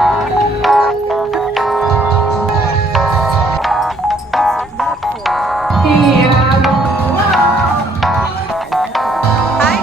Hi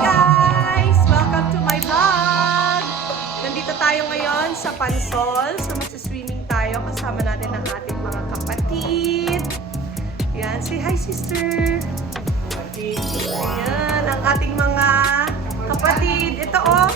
guys! Welcome to my vlog! Nandito tayo ngayon sa Pansol. So magsiswimming tayo kasama natin ang ating mga kapatid. Yan, say hi sister! Yan, ang ating mga kapatid. Ito oh!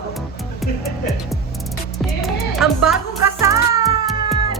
Ang bagong kasal!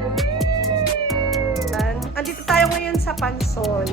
Yan. Andito tayo ngayon sa Pansol.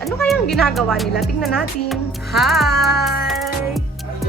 Ano kayang ginagawa nila? Tingnan natin. Hi!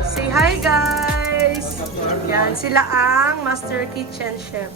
Say hi, guys! Yan, sila ang Master Kitchen Chef.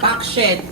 Pakshet.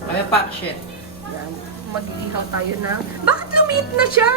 Kaya pakshet. Yan, mag-iihaw tayo ng... Bakit lumiit na siya?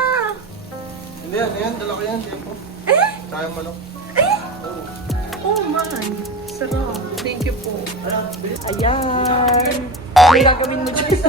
Hindi yan, yan. Dala ko yan. Yan po. Eh? Sayang manok. Eh? Oh man. Sarap. Thank you po. Ayan. Ano gagawin mo dyan?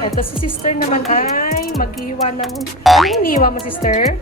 Ito si sister naman ay maghiwa ng... Ano yung iniwa mo, sister?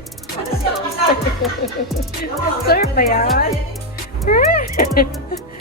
Sir ba yan?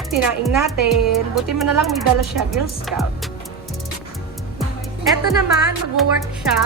Sinaing natin. Buti mo na lang may dala siya, Girl Scout. Ito naman, magwo-work siya.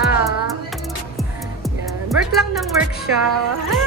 Yan. Work lang ng work siya. Ay!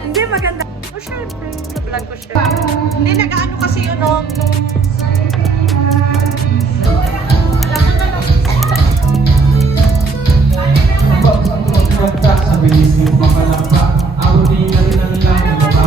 Hindi, maganda. Oh, syempre. Na-vlog ko siya. Hindi, nag-ano kasi yun, no? Sa bilis ng pakalakpa, ako din na rin ang lang ng mga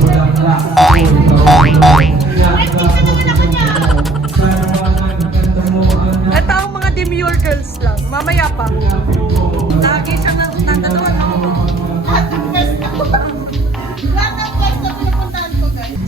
bulakla. Ito ang mga demure girls lang. Mamaya pa. Lagi siya nandanoon ako.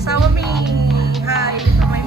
Sawa may hi. Ito may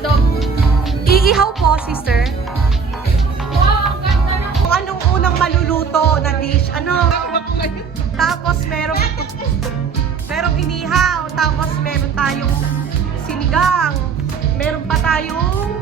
vlog. Iihaw po, sister. Kung anong unang maluluto na dish, ano? Tapos merong inihaw, tapos meron tayong sinigang, meron pa tayong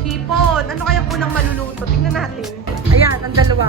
hipon. Ano kayang unang maluluto? Tingnan natin. Ayan, ang dalawa.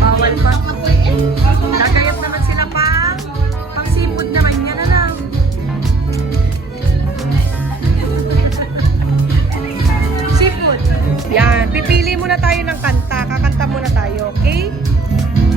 Bawal pa. Nagayat naman sila pang seafood naman yan, alam. Seafood. Yan, pipili muna tayo ng kanta. Kakanta muna tayo, okay?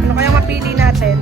Ano kayang mapili natin?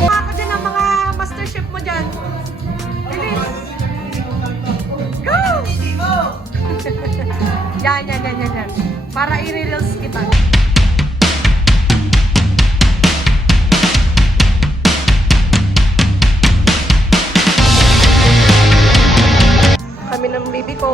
Mga ka dyan ang mga master chef mo dyan. Bilis. Go! Yan. Para i-reels kita. Kami ng baby ko.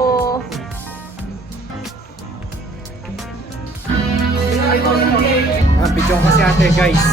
Video ko si ate, guys.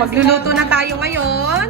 Magluluto na tayo ngayon.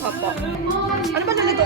Opo. Ano ba nalito?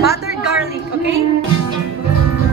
Buttered garlic, okay?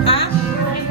Ha? Sorry.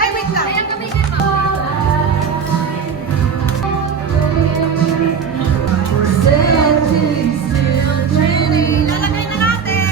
Ay, wait lang. Lalagay na natin.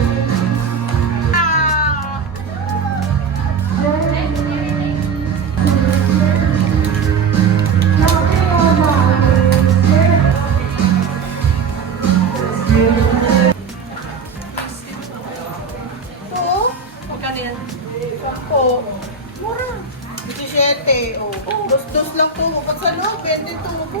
ate. Oh. Dos-dos lang po. Pag sa loob, pwede ito po.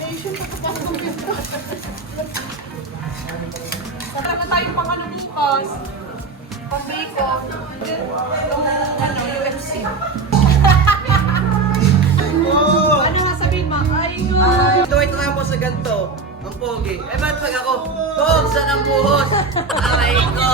Nation, pagkapasok ng pinto. Wala na tayo pang ano bukas. Pang-bacon. Ano, UFC. Ano nga sabihin mo? Ay, nga. Ito nga po sa ganito. Ang pogi. Eh, ba't pag ako, buhos, saan ang buhos? Aray ko!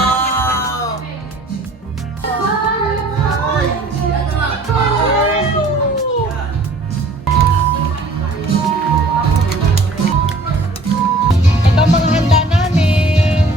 Ito ang mga handa namin.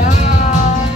Yan.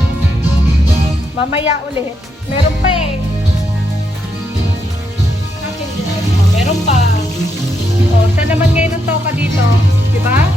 Mamaya ulit. Meron pa eh. Meron pa. O, siya naman ngayon ang toka dito. Diba?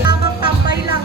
Tamang tambay lang.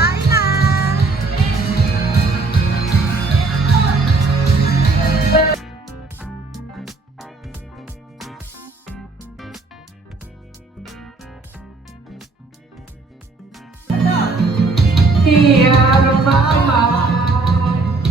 Kain na!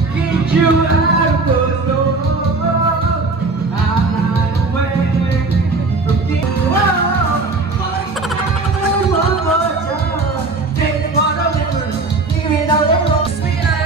Get you out of the door. I'm not away from getting one more time. Take it for the river, give it a little sweeter.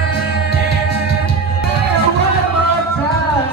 One more time.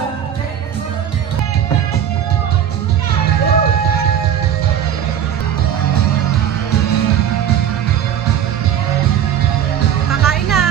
Kakain na!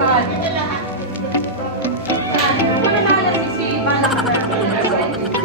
Saan? Ano na alam si Manang?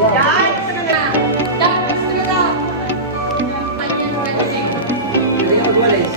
Yan! Gusto ka na! Yan! Gusto ka na! Hindi ka magwalis.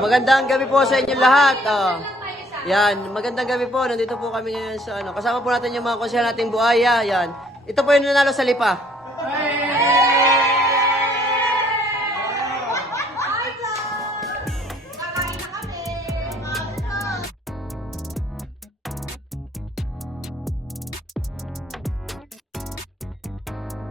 Magandang gabi po sa inyo lahat. Yan, magandang gabi po. Nandito po kami ngayon sa ano. Kasama po natin yung mga konsyal nating buhaya. Yan. Ito po yung nanalo sa lipa.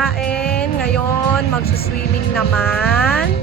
Kain, ngayon magsuswimming naman.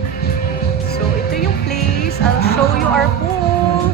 So, ito yung place. I'll show you our pool.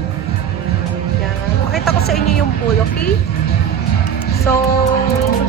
Yan. Pakita ko sa inyo yung pool, okay? So,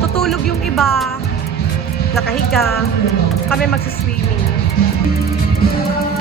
tutulog yung iba. Nakahiga. Kami magsuswimming.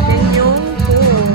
Yan yung pool.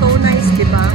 So nice, di ba?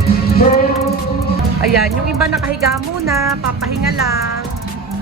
Ayan, yung iba nakahiga muna. Papahinga lang.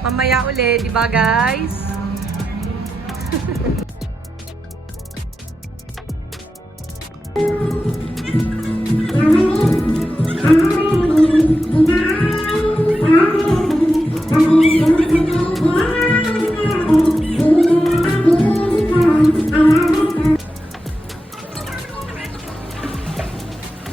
Mamaya ulit, di ba guys?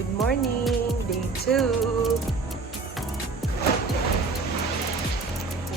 Good morning, day 2.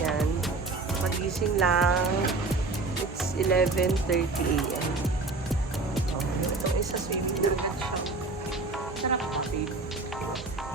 Yan, magising lang. It's 11:30 a.m. Itong isa swimming na agad siya. Sarap kapit.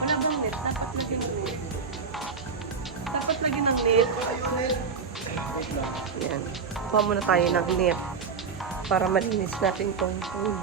Wala bang net? Dapat lagyan ng net. Dapat lagyan ng net. Yan. Kuha muna tayo ng net para malinis natin tong pool.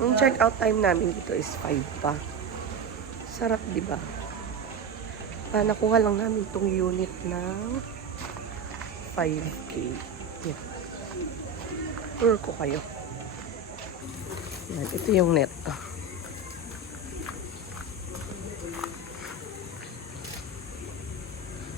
Ang check-out time namin dito is 5 pa. Sarap, di ba? Nakuha lang namin tong unit ng 5K. Yan. Tour ko kayo. Yan, ito yung net.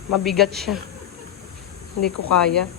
Mabigat siya. Hindi ko kaya.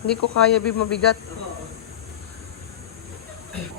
Hindi ko kaya, Bib, mabigat.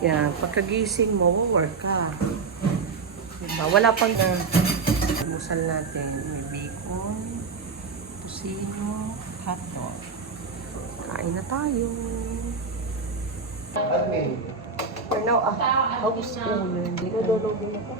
Yan, pagkagising mo, work ka. Diba? Wala pang almusal natin. May bacon, tosino, hotdog. Kain na tayo. For now, houseful. Hindi ko lulubin ako.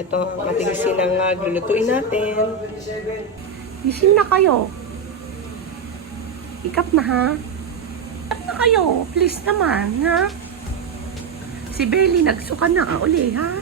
Ito ang ating sinangag. Lulutuin natin. Gising na kayo. Ikap na ha. Ikap na kayo. Please naman ha. Si Belly nagsuka na uli ha.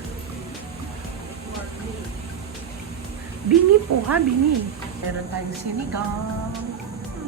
Bingi po ha, bingi. Meron tayong sinigang.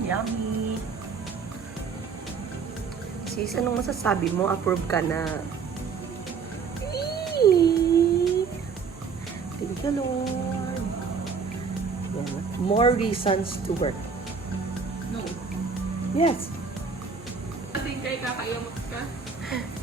Yummy. Sis, anong masasabi mo? Approve ka na. Thank you, Lord. Yan. More reasons to work. No. Yes. Ating kay kakayamot ka.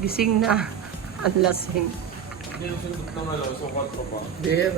Gising na. Ang lasing. Hindi yung sundot na malo, so 4 pa. Beer.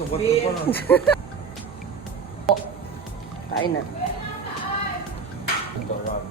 So 4 pa na. Kain na.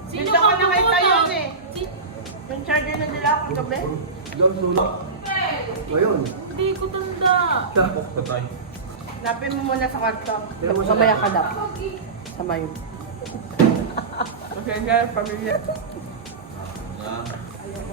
Sino ka na kayo tayo eh? Yung charger na nila ako gabi? Ilang lula? Ngayon. Hindi ko tanda. Tapok pa tayo. Lapin mo muna sa kwarto. Mamaya ka daw. Sama yun. Okay, guys, pamilya.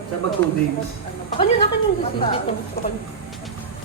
Sa pag 2 days. Ako yun, dito.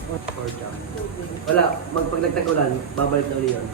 Gusto ko yun. Wala, pag nagtag-ulan, babalik na ulit yun.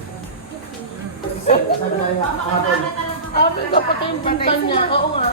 Dapat yung pintan niya. Oo nga.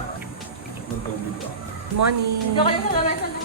Morning.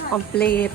Complete.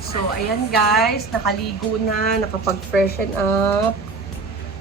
So, ayan guys. Nakaligo na. Nakapag-freshen up.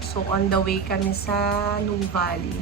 So, on the way kami sa New Valley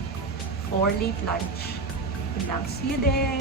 for late lunch. Yun lang. See you there.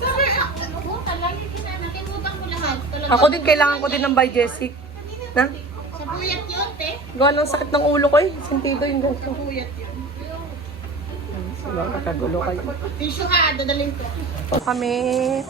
Sabi ako, talaga kita nakalimutan ko lahat. Ako din, kailangan ko din ng by Jessie. Na? Sa buyat yun, te. Gawa ng sakit ng ulo ko eh. Sentido yung ganito. Buyat yun. Diba, nakagulo kayo. Tissue ha, dadaling ko. Kami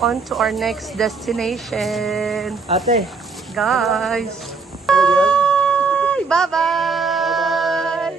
on to our next destination. Ate, Guys. Bye! Bye-bye!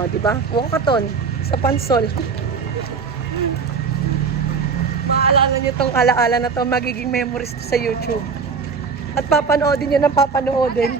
O, diba? Walkathon sa Pansol. Maalala nyo tong alaala na to. Magiging memories to sa YouTube. At papanoodin nyo ng papanoodin.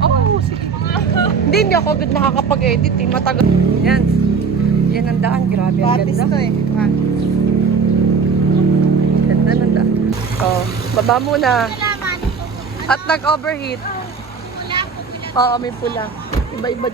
Oo, sige. Hindi ako good nakakapag-edit eh. Matagal. Yan. Yan ang daan. Grabe. Ang ganda. Ganda ng daan. Oh, baba muna. Salamat. At nag-overheat. Pula ko, pula. Oo, may pula. Iba-iba.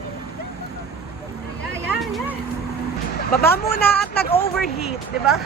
Baba muna at nag-overheat, di ba?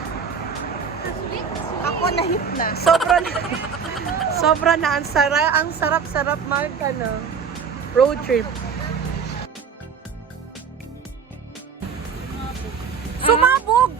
Ako na-hit na. Sobra na. Sobra na. Ang sarap-sarap mag, road trip. Sumabog!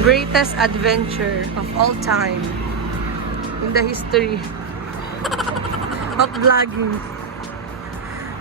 Greatest adventure of all time in the history of vlogging.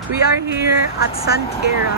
We are here at Santera.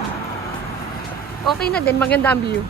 Okay na din, maganda ang view.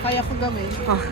Kaya ko gawin. Oh.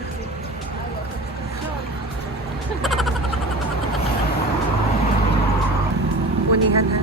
Unihan ha.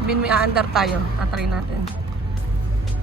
Sabihin mo i-aandar tayo. Tatry natin.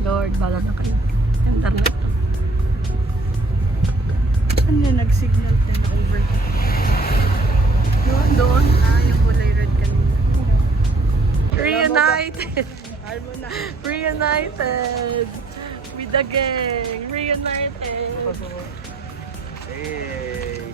Lord, balag na kayo. Andar na ito. Ano yung nag-signal din over? Doon. Yung kulay red kanina. Reunited. Reunited. With the gang. Reunited. Hey!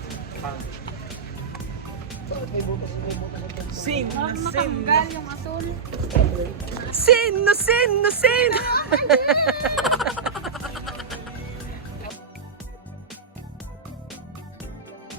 Sin! Matanggal yung asul. Sin! No sin! No sin!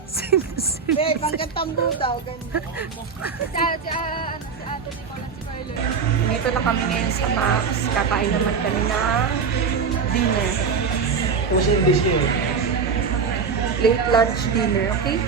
Sin! No sin! Eh, panggat tambo daw, ganyan. Dito na kami ngayon sa Max. Kakain naman kami ng dinner. kung sa English niyo. Late lunch dinner, okay?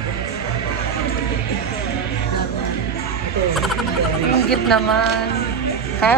Inggit naman. Ha?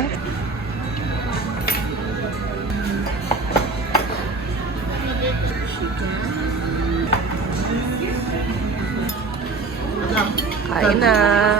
Kain na,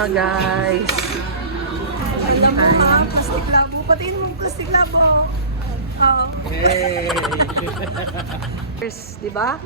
guys. Alam mo ka, plastic labo. Patiin mo plastic labo. Cheers, di ba?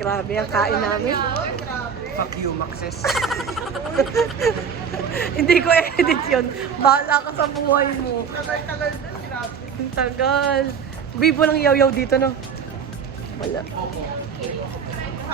Grabe ang kain namin. Fuck you, Maxes. Hindi ko edit yun. Bahala ka sa buhay mo. Ang tagal. Bibo lang yaw-yaw dito, no? Wala.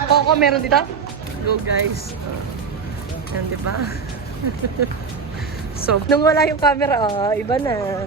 Coco, meron dito? Go, guys. Yan, di ba? So, nung wala yung camera, iba na.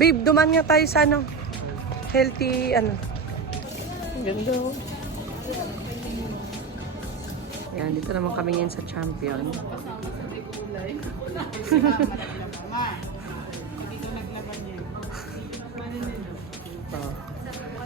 Babe, duman nga tayo sa ano? Healthy, ano? Ang ganda, oh. Yan, dito naman kami ngayon sa Champion. Oh.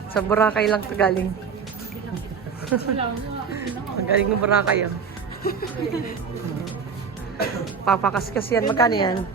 Sa Boracay lang ito galing. Ang galing ng Boracay, oh. Papakaskas yan. Magkano yan?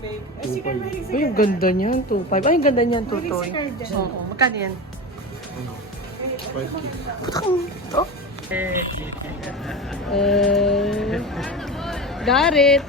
Ay, ang ganda niyan. 2.5. Ay, ang ganda niyan. 2.2. Oo, magkano yan? 5K. Oh. Got it.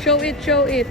Show it, show it.